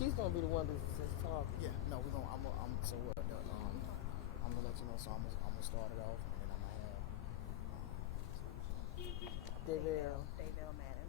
she's gonna be the one that's talking. Yeah, no, we're gonna. I'm gonna let you know. So I'm gonna start it off, and then I'm gonna have Darryl. Darryl, madam.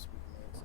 speak next.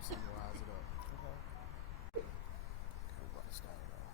Summarize it up. We're about to start it off.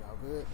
Y'all good?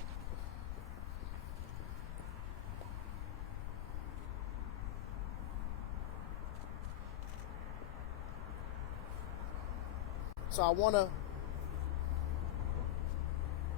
So I want to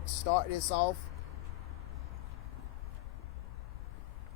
start this off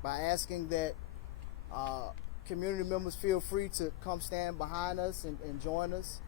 by asking that community members feel free to come stand behind us and join us.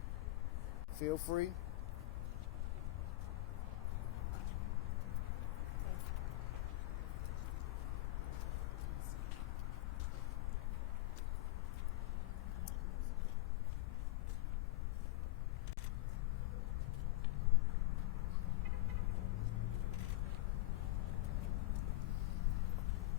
Feel free.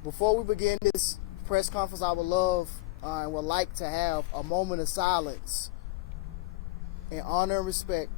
Before we begin this press conference, I would love and would like to have a moment of silence in honor and respect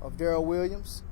of Darryl Williams.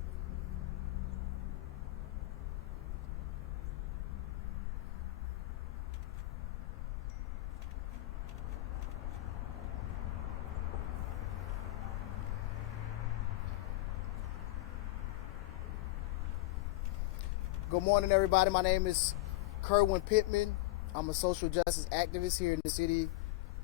Good morning, everybody. My name is Kerwin Pittman. I'm a social justice activist here in the city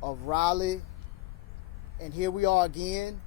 of Raleigh. And here we are again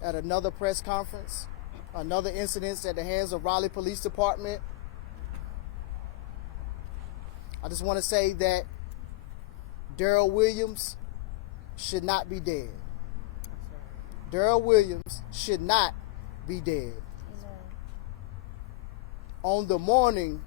at another press conference, another incident at the hands of Raleigh Police Department. I just want to say that Darryl Williams should not be dead. Darryl Williams should not be dead. On the morning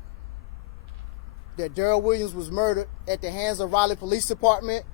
that Darryl Williams was murdered at the hands of Raleigh Police Department,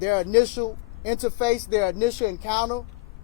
their initial interface, their initial encounter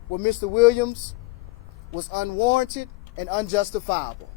with Mr. Williams was unwarranted and unjustifiable.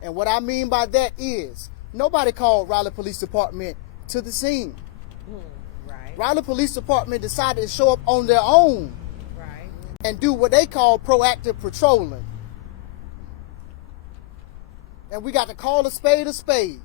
And what I mean by that is nobody called Raleigh Police Department to the scene. Right. Raleigh Police Department decided to show up on their own and do what they call proactive patrolling. And we got to call a spade a spade.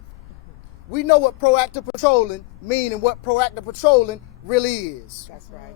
We know what proactive patrolling means and what proactive patrolling really is. That's right.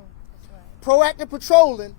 Proactive patrolling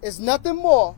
is nothing more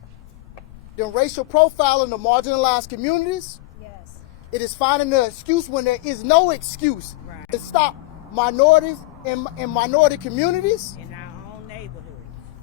than racial profiling of marginalized communities. Yes. It is finding an excuse when there is no excuse to stop minorities in minority communities. In our own neighborhoods.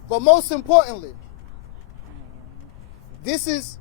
But most importantly, this is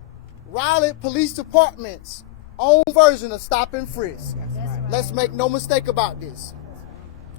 Raleigh Police Department's own version of stop and frisk. Let's make no mistake about this.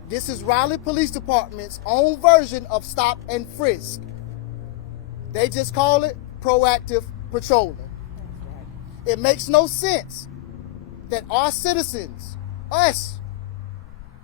This is Raleigh Police Department's own version of stop and frisk. They just call it proactive patrolling. It makes no sense that our citizens, us,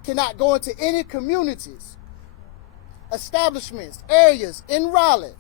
cannot go into any communities, establishments, areas in Raleigh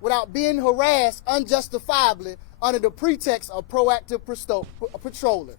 without being harassed unjustifiably under the pretext of proactive patrolling.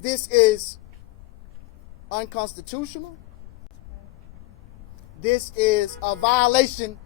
This is unconstitutional. This is a violation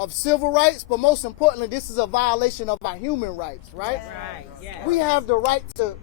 of civil rights, but most importantly, this is a violation of our human rights, right? Right. Yes. We have the right to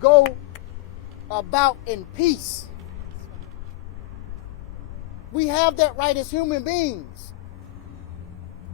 go about in peace. We have that right as human beings.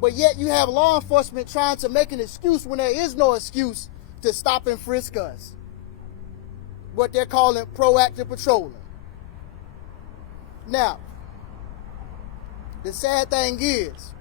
But yet you have law enforcement trying to make an excuse when there is no excuse to stop and frisk us. What they're calling proactive patrolling. Now, the sad thing is,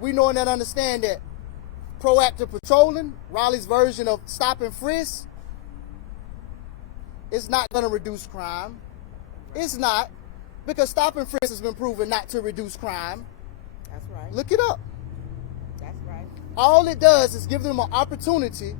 we know and understand that proactive patrolling, Raleigh's version of stop and frisk, is not going to reduce crime. It's not, because stop and frisk has been proven not to reduce crime. That's right. Look it up. That's right. All it does is give them an opportunity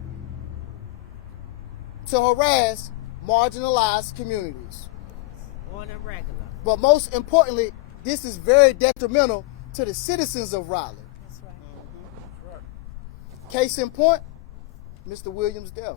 to harass marginalized communities. On a regular. But most importantly, this is very detrimental to the citizens of Raleigh. That's right. Case in point, Mr. Williams' death.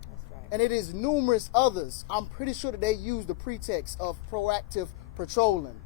That's right. And it is numerous others. I'm pretty sure that they use the pretext of proactive patrolling.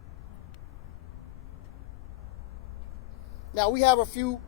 Now, we have a few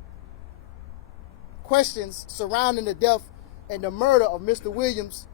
questions surrounding the death and the murder of Mr. Williams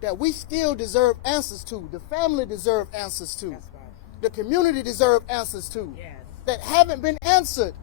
that we still deserve answers to. The family deserve answers to. That's right. The community deserve answers to. Yes. That haven't been answered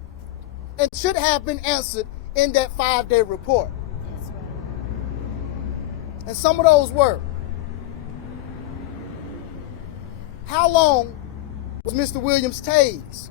and should have been answered in that 5-day report. That's right. And some of those were: how long was Mr. Williams tased?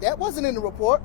That wasn't in the report.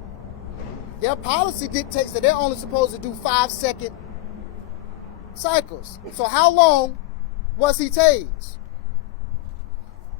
Their policy dictates that they're only supposed to do 5-second cycles. So how long was he tased?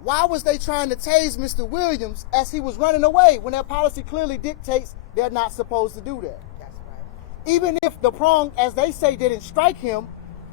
Why was they trying to tase Mr. Williams as he was running away when their policy clearly dictates they're not supposed to do that? That's right. Even if the prong, as they say, didn't strike him,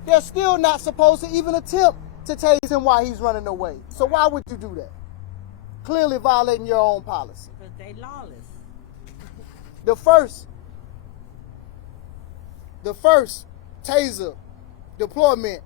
they're still not supposed to even attempt to tase him while he's running away. So why would you do that? Clearly violating your own policy. Because they lawless. The first taser deployment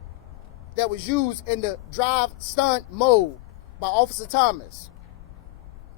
that was used in the drive stunt mode by Officer Thomas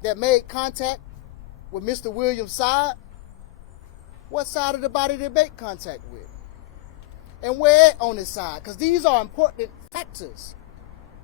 that made contact with Mr. Williams' side, what side of the body did it make contact with? And where on his side? Because these are important factors.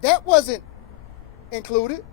That wasn't included,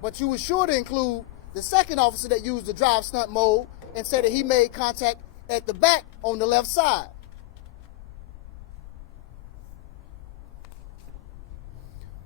but you were sure to include the second officer that used the drive stunt mode and said that he made contact at the back on the left side.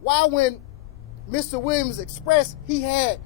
Why, when Mr. Williams expressed he had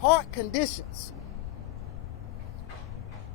heart conditions,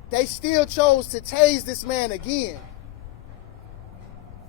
they still chose to tase this man again?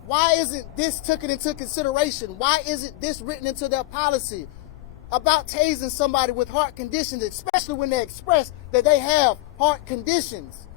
Why isn't this taken into consideration? Why isn't this written into their policy about tasing somebody with heart conditions, especially when they express that they have heart conditions,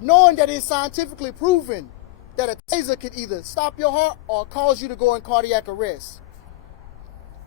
knowing that it's scientifically proven that a taser could either stop your heart or cause you to go in cardiac arrest?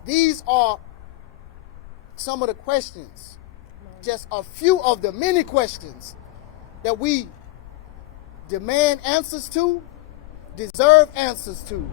These are some of the questions, just a few of the many questions that we demand answers to, deserve answers to.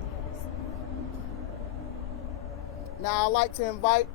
Now I'd like to invite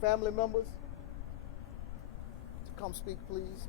family members to come speak, please.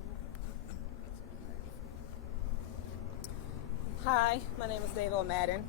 Hi, my name is David Madden.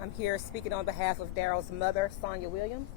I'm here speaking on behalf of Darryl's mother, Sonya Williams.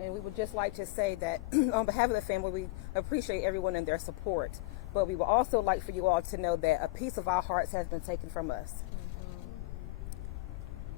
And we would just like to say that on behalf of the family, we appreciate everyone and their support. But we would also like for you all to know that a piece of our hearts has been taken from us.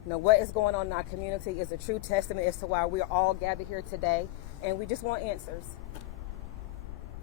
You know, what is going on in our community is a true testament as to why we're all gathered here today. And we just want answers.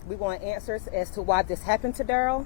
We want answers as to why this happened to Darryl.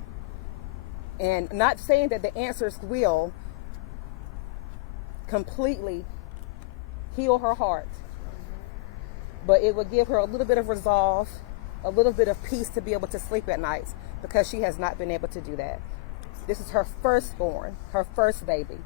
And not saying that the answers will completely heal her heart, but it will give her a little bit of resolve, a little bit of peace to be able to sleep at night, because she has not been able to do that. This is her firstborn, her first baby.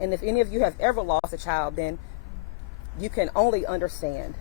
And if any of you have ever lost a child, then you can only understand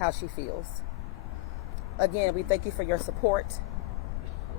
how she feels. Again, we thank you for your support.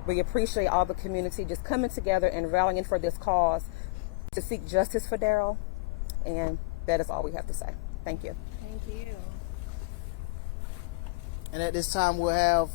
We appreciate all the community just coming together and rallying for this cause to seek justice for Darryl. And that is all we have to say. Thank you. Thank you. And at this time, we'll have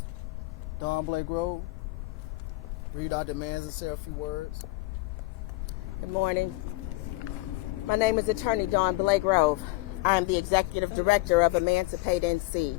Dawn Blagrove read our demands and say a few words. Good morning. My name is Attorney Dawn Blagrove. I am the Executive Director of Emancipate NC.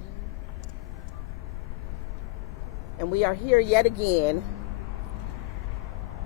And we are here yet again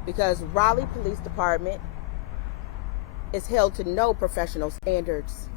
because Raleigh Police Department is held to no professional standards,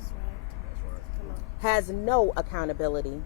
has no accountability,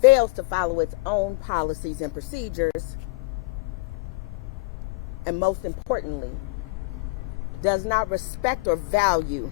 fails to follow its own policies and procedures, and most importantly, does not respect or value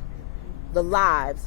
the lives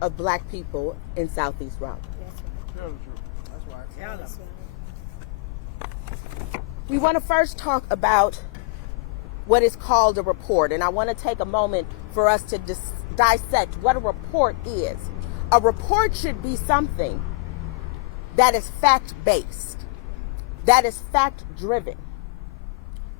of Black people in Southeast Raleigh. That's right. We want to first talk about what is called a report, and I want to take a moment for us to dissect what a report is. A report should be something that is fact-based, that is fact-driven,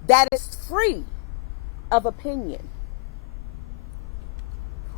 that is free of opinion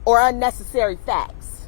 or unnecessary facts.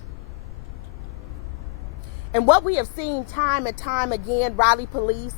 And what we have seen time and time again, Raleigh Police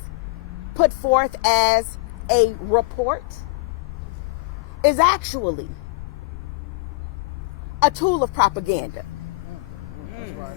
put forth as a report is actually a tool of propaganda.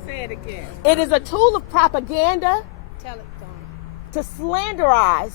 Say it again. It is a tool of propaganda Tell it, Don. to slanderize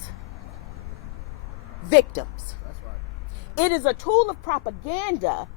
victims. That's right. It is a tool of propaganda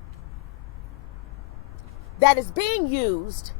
that is being used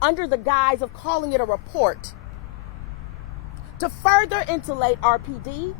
under the guise of calling it a report to further insulate RPD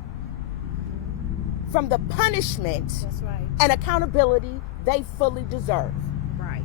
from the punishment That's right. and accountability they fully deserve. Right.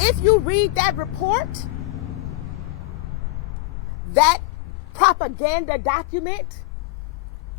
If you read that report, that propaganda document,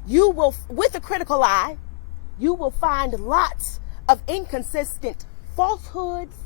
you will, with a critical eye, you will find lots of inconsistent falsehoods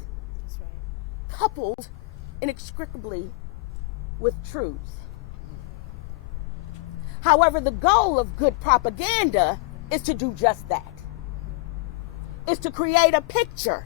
That's right. coupled inextricably with truths. However, the goal of good propaganda is to do just that. Is to create a picture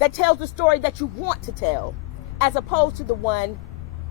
that tells the story that you want to tell, as opposed to the one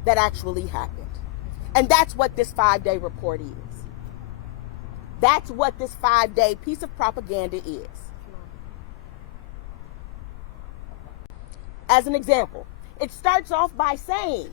that actually happened. And that's what this 5-day report is. That's what this 5-day piece of propaganda is. As an example, it starts off by saying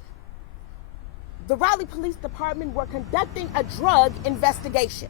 the Raleigh Police Department were conducting a drug investigation.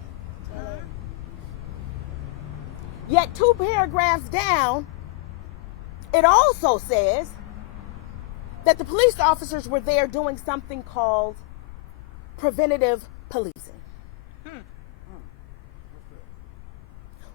Yet 2 paragraphs down, it also says that the police officers were there doing something called preventative policing.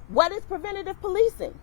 What is preventative policing?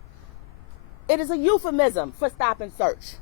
It is a euphemism for stop and search.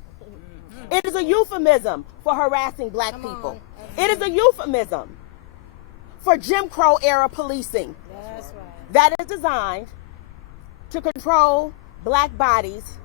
It is a euphemism for harassing black people. It is a euphemism for Jim Crow era policing That's right. that is designed to control black bodies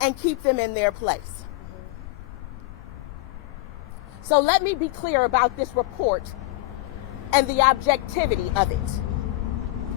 and keep them in their place. So let me be clear about this report and the objectivity of it.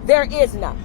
There is none.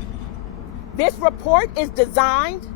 This report is designed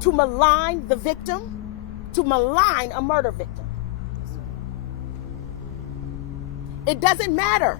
to malign the victim, to malign a murder victim. It doesn't matter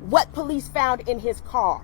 what police found in his car.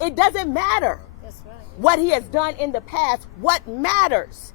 It doesn't matter That's right. what he has done in the past. What matters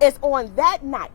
is on that night,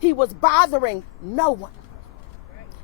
he was bothering no one.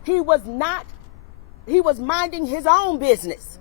He was minding his own business.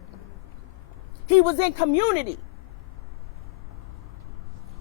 He was in community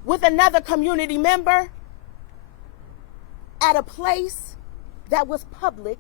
with another community member at a place that was public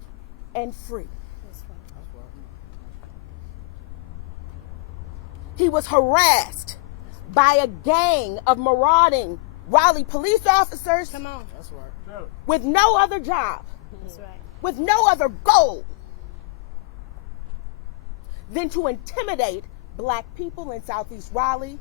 and free. That's right. He was harassed by a gang of marauding Raleigh police officers Come on. That's right. with no other job, That's right. with no other goal than to intimidate black people in Southeast Raleigh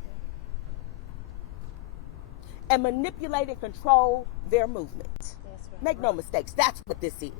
and manipulate and control their movement. That's right. Make no mistakes, that's what this is.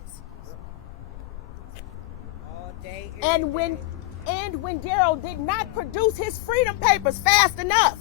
All day. And when Darryl did not produce his freedom papers fast enough,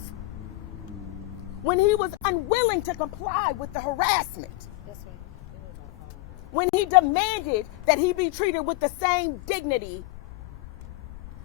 when he was unwilling to comply with the harassment, That's right. when he demanded that he be treated with the same dignity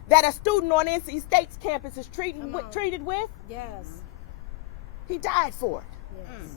that a student on NC State's campus is treated with, Yes. he died for it. Yes.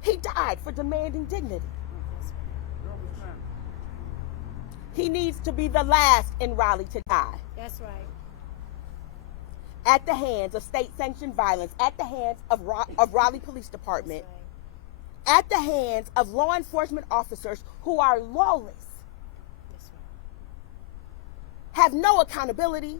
He died for demanding dignity. He needs to be the last in Raleigh to die That's right. at the hands of state-sanctioned violence, at the hands of Raleigh Police Department, That's at the hands of law enforcement officers who are lawless, right. have no accountability,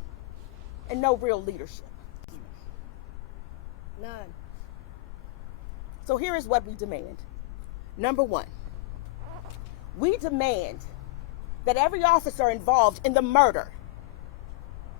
and no real leadership. None. So here is what we demand. Number one, we demand that every officer involved in the murder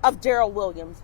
of Darryl Williams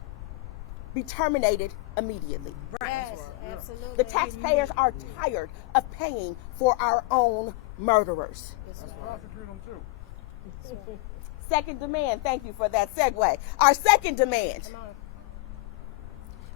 be terminated immediately. Yes, absolutely. The taxpayers are tired of paying for our own murderers. Second demand, thank you for that segue. Our second demand Come on.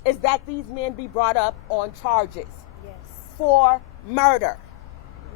is that these men be brought up on charges Yes. for murder.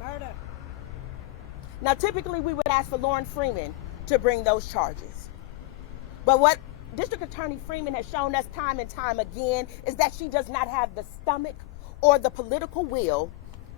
Murder. Now, typically we would ask for Lauren Freeman to bring those charges. But what District Attorney Freeman has shown us time and time again is that she does not have the stomach or the political will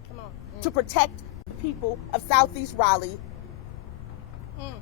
Come on. to protect the people of Southeast Raleigh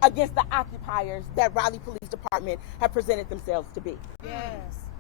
against the occupiers that Raleigh Police Department have presented themselves to be. Yes,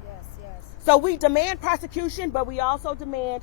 yes, yes. So we demand prosecution, but we also demand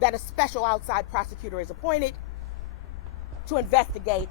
that a special outside prosecutor is appointed to investigate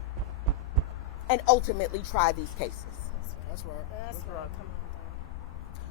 and ultimately try these cases. That's right. That's right. Come on.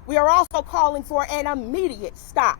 We are also calling for an immediate stop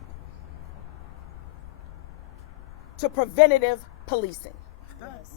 to preventative policing. Yes.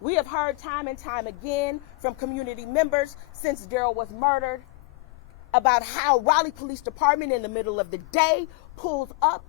We have heard time and time again from community members since Darryl was murdered about how Raleigh Police Department in the middle of the day pulls up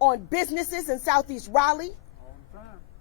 on businesses in Southeast Raleigh,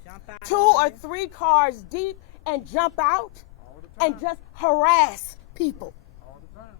Jump out. 2 or 3 cars deep, and jump out and just harass people.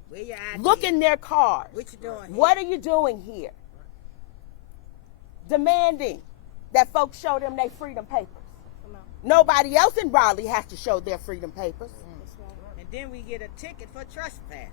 Where your ID? Look in their cars. What you doing here? What are you doing here? Demanding that folks show them their freedom papers. Come on. Nobody else in Raleigh has to show their freedom papers. That's right. And then we get a ticket for trespass.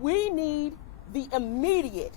We need the immediate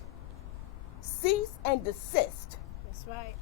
cease and desist That's right.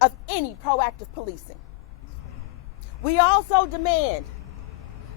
of any proactive policing. We also demand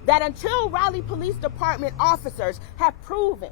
that until Raleigh Police Department officers have proven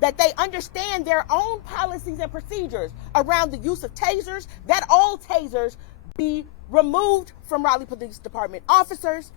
that they understand their own policies and procedures around the use of tasers, that all tasers be removed from Raleigh Police Department officers,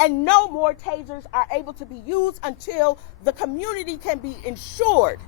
and no more tasers are able to be used until the community can be ensured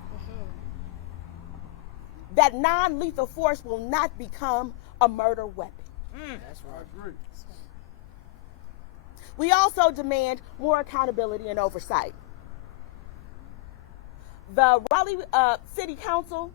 that non-lethal force will not become a murder weapon. That's right. I agree. We also demand more accountability and oversight. The Raleigh City Council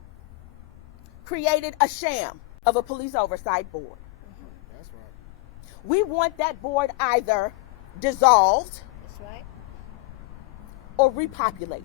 created a sham of a police oversight board. That's right. We want that board either dissolved That's right. or repopulated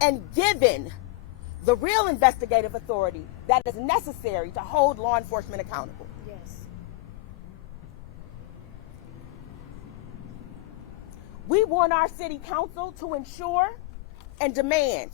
and given the real investigative authority that is necessary to hold law enforcement accountable. Yes. We want our city council to ensure and demand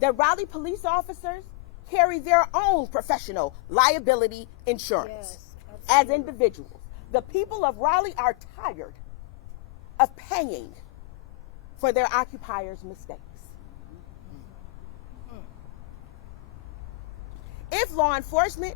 that Raleigh police officers carry their own professional liability insurance Yes. as Absolutely. individuals. The people of Raleigh are tired of paying for their occupiers' mistakes. If law enforcement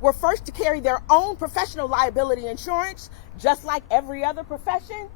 were first to carry their own professional liability insurance, just like every other profession,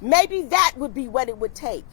maybe that would be what it would take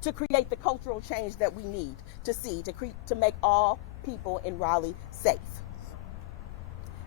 to create the cultural change that we need to see to make all people in Raleigh safe.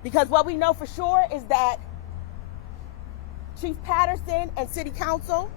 Because what we know for sure is that Chief Patterson and City Council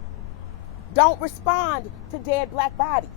don't respond to dead black bodies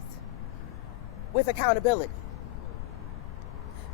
with accountability.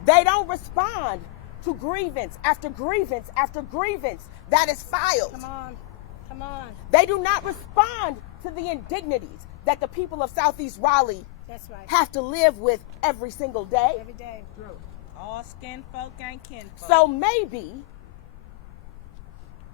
They don't respond to grievance after grievance after grievance that is filed. Come on. Come on. They do not respond to the indignities that the people of Southeast Raleigh That's right. have to live with every single day. Every day. All skin folk ain't kin folk. So maybe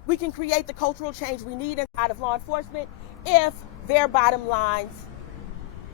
we can create the cultural change we need inside of law enforcement if their bottom lines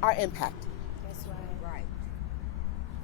are impacted. That's right. Right.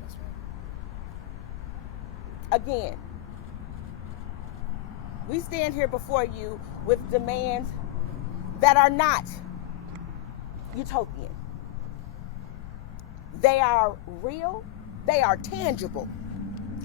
That's right. Again, we stand here before you with demands that are not utopian. They are real, they are tangible,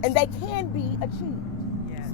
and they can be achieved. Yes.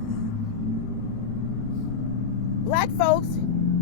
Black folks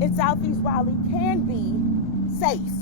in Southeast Raleigh can be safe,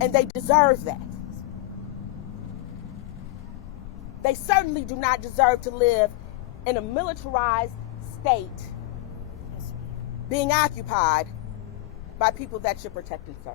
and they deserve that. They certainly do not deserve to live in a militarized state being occupied by people that you're protecting, sir.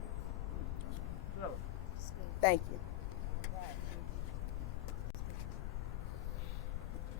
Thank you.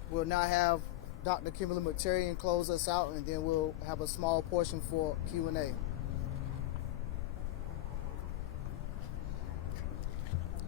We'll now have Dr. Kimberly McTerrian close us out, and then we'll have a small portion for Q&A.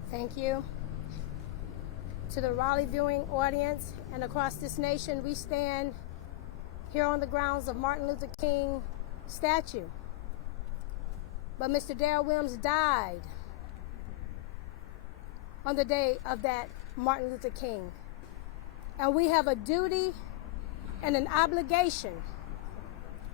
Thank you. To the Raleigh viewing audience and across this nation, we stand here on the grounds of Martin Luther King statue. But Mr. Darryl Williams died on the day of that Martin Luther King. And we have a duty and an obligation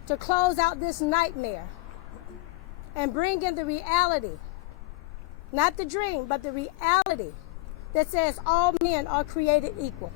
to close out this nightmare and bring in the reality, not the dream, but the reality that says all men are created equal.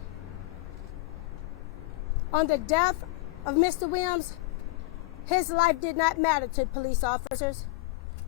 On the death of Mr. Williams, his life did not matter to police officers.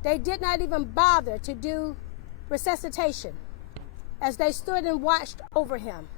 They did not even bother to do resuscitation as they stood and watched over him.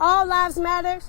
All lives matter,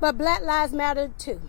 but Black lives matter too.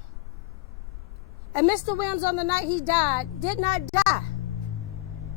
And Mr. Williams, on the night he died, did not die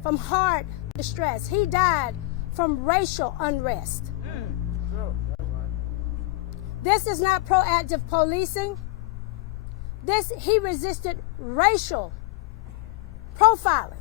from heart distress. He died from racial unrest. This is not proactive policing. He resisted racial profiling.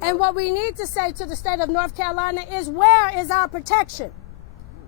And what we need to say to the state of North Carolina is, where is our protection?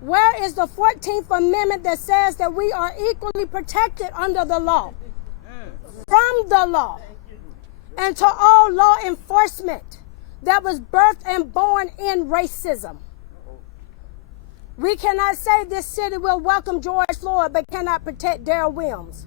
Where is the 14th Amendment that says that we are equally protected under the law, from the law, and to all law enforcement that was birthed and born in racism? We cannot say this city will welcome George Floyd but cannot protect Darryl Williams.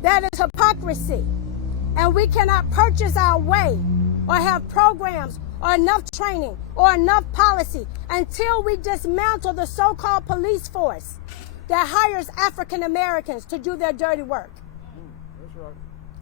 That is hypocrisy. And we cannot purchase our way or have programs or enough training or enough policy until we dismantle the so-called police force that hires African Americans to do their dirty work.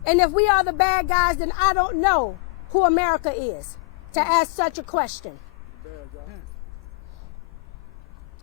And if we are the bad guys, then I don't know who America is to ask such a question.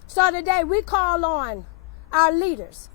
So today we call on our leaders,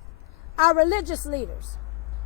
our religious leaders.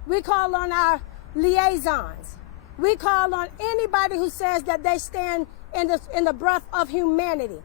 We call on our liaisons. We call on anybody who says that they stand in the breath of humanity.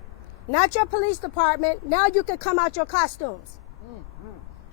Not your police department. Now you can come out your costumes.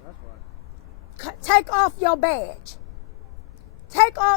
That's right. Take off your badge.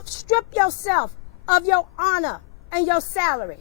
Strip yourself of your honor and your salary.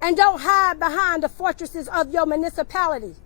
And don't hide behind the fortresses of your municipality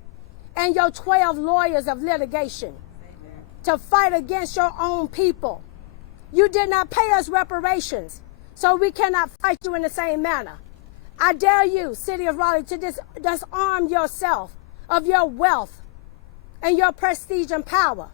and your 12 lawyers of litigation to fight against your own people. You did not pay us reparations, so we cannot fight you in the same manner. I dare you, City of Raleigh, to disarm yourself of your wealth and your prestige and power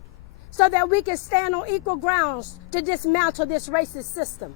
so that we can stand on equal grounds to dismantle this racist system.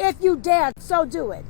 If you dare, so do it.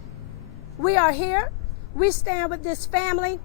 We are here. We stand with this family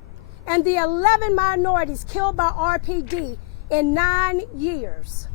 and the 11 minorities killed by RPD in 9 years.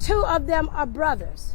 2 of them are brothers.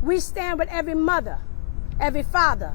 We stand with every mother, every father,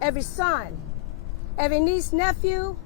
every son, every niece, nephew,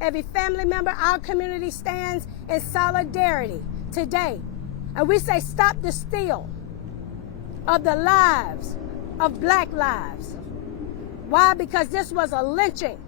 every family member. Our community stands in solidarity today. And we say, stop the steal of the lives of Black lives. Why? Because this was a lynching.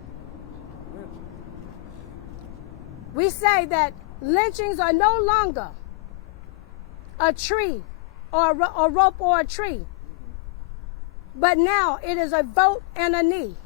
We say that lynchings are no longer a tree or a rope or a tree, but now it is a vote and a knee.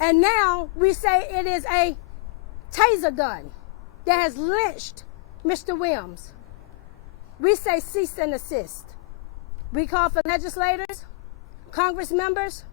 And now we say it is a taser gun that has lynched Mr. Williams. We say cease and desist. We call for legislators, Congress members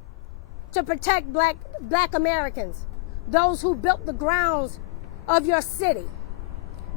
to protect black Americans, those who built the grounds of your city,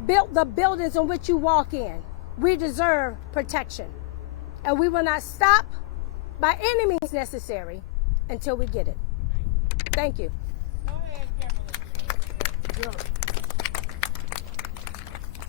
built the buildings in which you walk in. We deserve protection. And we will not stop by any means necessary until we get it. Thank you.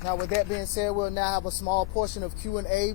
Now, with that being said, we'll now have a small portion of Q&A,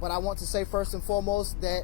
but I want to say first and foremost that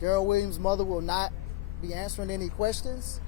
Darryl Williams' mother will not be answering any questions.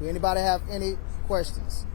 Do anybody have any questions?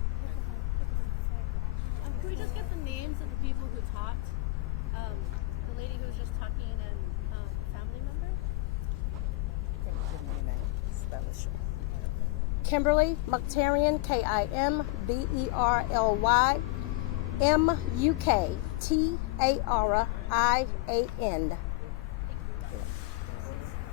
Kimberly Muktarian, Kimberly Muktarian.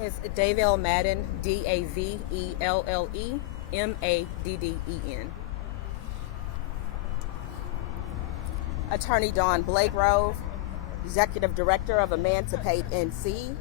It's Davell Madden, Davelle Madden. Attorney Dawn Blagrove, Executive Director of Emancipate NC.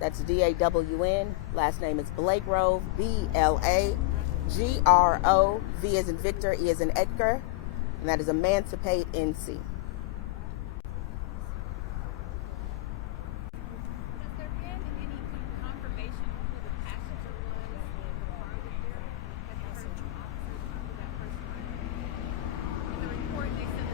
That's DAWN. Last name is Blagrove, BLAGRO. V as in Victor, E as in Edgar. And that is Emancipate NC.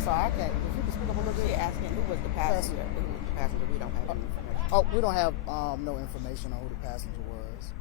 Sorry, okay. If you can speak up a little bit, asking who was the passenger. Who was the passenger? We don't have any information. Oh, we don't have no information on who the passenger was.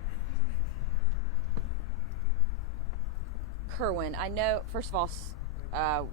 Kerwin, I know, first of all,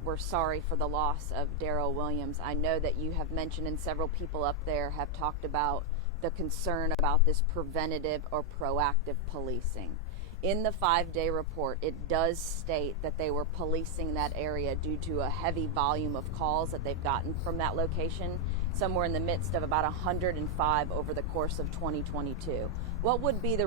we're sorry for the loss of Darryl Williams. I know that you have mentioned, and several people up there have talked about the concern about this preventative or proactive policing. In the 5-day report, it does state that they were policing that area due to a heavy volume of calls that they've gotten from that location, somewhere in the midst of about 105 over the course of 2022. What would be the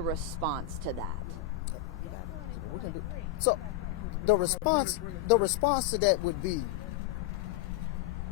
response to that? So the response to that would be,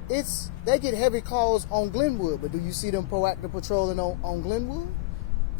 they get heavy calls on Glenwood, but do you see them proactive patrolling on Glenwood?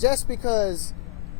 Just because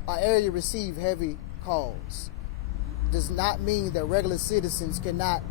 our area receive heavy calls does not mean that regular citizens cannot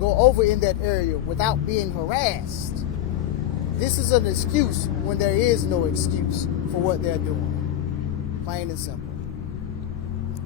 go over in that area without being harassed. This is an excuse when there is no excuse for what they're doing. Plain and simple.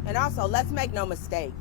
And also, let's make no mistake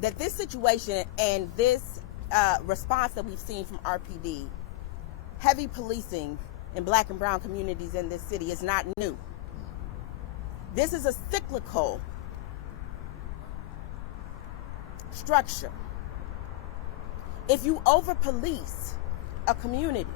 that this situation and this response that we've seen from RPD, heavy policing in Black and brown communities in this city, is not new. This is a cyclical structure. If you over-police a community,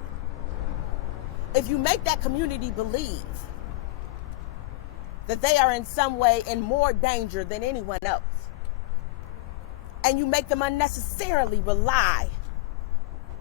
if you make that community believe that they are in some way in more danger than anyone else, and you make them unnecessarily rely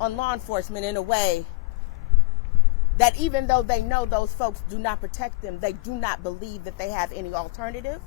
on law enforcement in a way that even though they know those folks do not protect them, they do not believe that they have any alternative,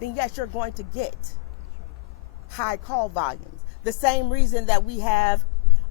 then yes, you're going to get high call volumes. The same reason that we have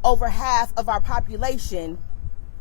over half of our population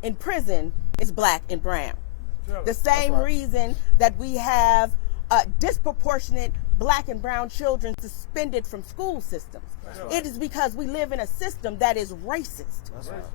in prison is Black and brown. The same reason that we have disproportionate Black and brown children suspended from school systems. It is because we live in a system that is racist.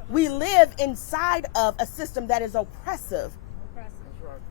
We live inside of a system that is oppressive,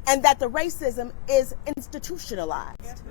and that the racism is institutionalized.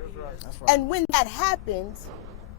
And when that happens,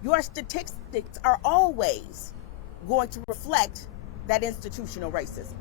your statistics are always going to reflect that institutional racism.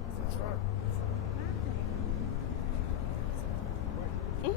You're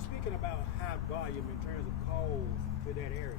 speaking about high volume in terms of calls to that area.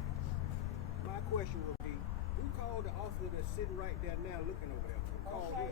My question would be, who called the officer that's sitting right there now looking over there? Who called him?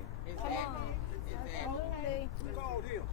Absolutely. Who called him?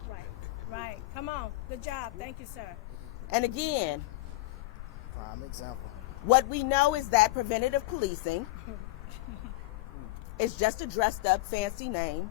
Right. Come on. Good job. Thank you, sir. And again, Prime example. what we know is that preventative policing is just a dressed up fancy name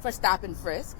for stop and frisk,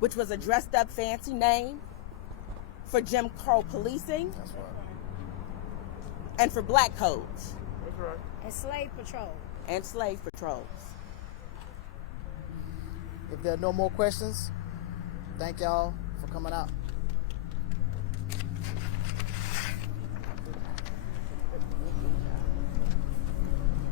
which was a dressed up fancy name for Jim Crow policing. That's right. And for black codes. That's right. And slave patrol. And slave patrols. If there are no more questions, thank y'all for coming out.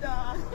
done.